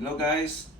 Hello guys,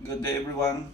good day everyone.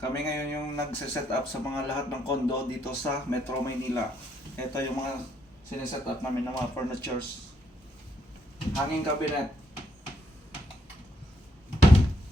Kami ngayon yung nagsiset up sa mga lahat ng condo dito sa Metro Maynila. Ito yung mga sineset up namin ng mga furnitures. Hanging cabinet.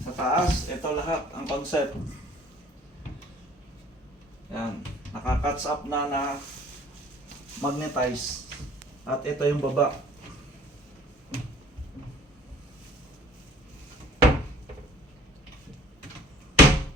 Sa taas, ito lahat ang concept. Yan, naka-cuts up na magnetize. At ito yung baba.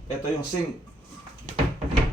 Ito yung sink.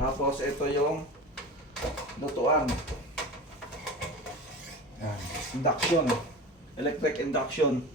Tapos ito yung lutuan. Yan. Induction. Electric induction.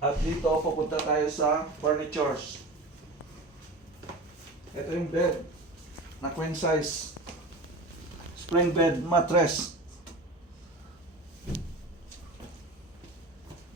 At dito pupunta tayo sa furnitures. Ito yung bed na queen size. Spring bed mattress.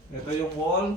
Ito yung wall.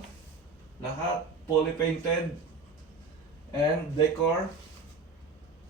Lahat fully painted. And decor,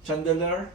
chandelier,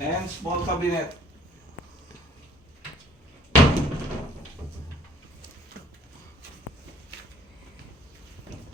and small cabinet.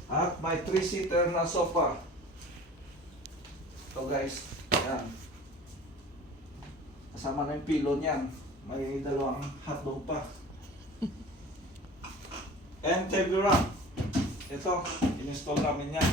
At may 3-seater na sofa. Ito guys, yan. Kasama na yung pillow niyan. May dalawang hotdog pa. And TV rack. Ito, in-install namin yan.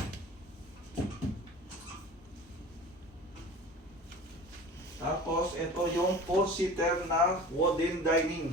Tapos, ito yung 4-seater na wooden dining.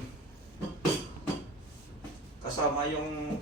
Kasama yung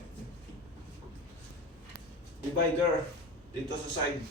divider dito sa side.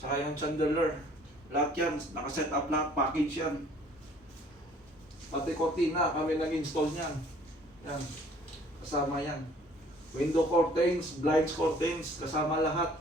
Saka yung chandelier. Lahat yan, nakaset up lahat, package yan. Pati cortina, kami nag-install yan. Yan, kasama yan. Window curtains, blinds curtains, kasama lahat.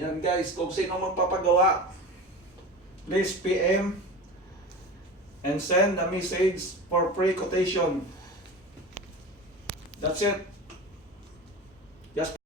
Yan guys, kung sino magpapagawa, please PM and send a message for free quotation. That's it. Just